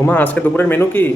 ওমা, আজকে দুপুরের মেনু কি?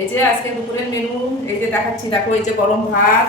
এই যে আজকে দুপুরের মেনু, এই যে দেখাচ্ছি, দেখো এই যে গরম ভাত,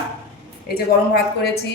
এই যে গরম ভাত করেছি।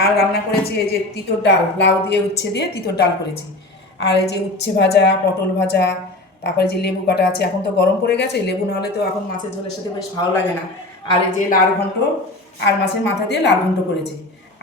আর রান্না করেছি এই যে তিতর ডাল, লাউ দিয়ে উচ্ছে দিয়ে তিতর ডাল করেছি। আর এই যে উচ্ছে ভাজা, পটল ভাজা, তারপরে যে লেবু কাটা আছে, এখন তো গরম পড়ে গেছে, লেবু না হলে তো এখন মাছের ঝোলের সাথে বেশ ভালো লাগে না। আর এই যে লাল ঘন্ট, আর মাছের মাথা দিয়ে লাল ঘন্ট করেছি।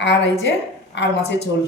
আর এই যে আর মাছের ঝোল,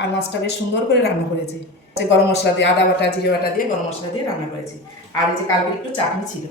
আর মাছটা বেশ সুন্দর করে রান্না করেছি। যে গরম মশলা দিয়ে, আদা বাটা জিরে বাটা দিয়ে গরম মশলা দিয়ে রান্না করেছি। আর এই যে কালকে একটু চাটনি ছিল,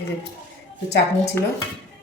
এই যে একটু চাটনি ছিল।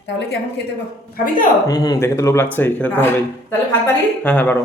তাহলে কি এখন খেতে খাবি তো? হুম হুম, দেখে তো লোভ লাগছেই, খেতে তো হ্যাঁ, হবেই। তাহলে ভাত বাড়ি। হ্যাঁ হ্যাঁ, বারো।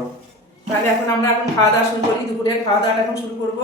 তাহলে এখন আমরা খাওয়া দাওয়া শুরু করি, দুপুরের খাওয়া দাওয়াটা এখন শুরু করব।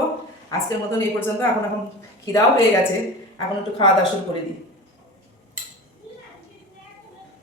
আজকের মতন এই পর্যন্ত। এখন এখন খিদাও পেয়ে গেছে, এখন একটু খাওয়া দাওয়া শুরু করে দিই।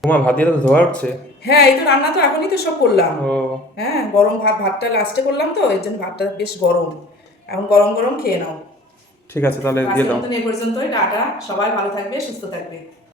ওমা, ভাত দিয়ে তো ধোয়া উঠছে। হ্যাঁ, এই তো রান্না তো এখনই তো সব করলাম। ও, হ্যাঁ, গরম ভাত, ভাতটা লাস্টে করলাম তো, এর জন্য ভাতটা বেশ গরম। এখন গরম গরম খেয়ে নাও। ঠিক আছে, তাহলে দিয়ে আজকের দাও। মতন এই পর্যন্তই, টাটা। সবাই ভালো থাকবে, সুস্থ থাকবে।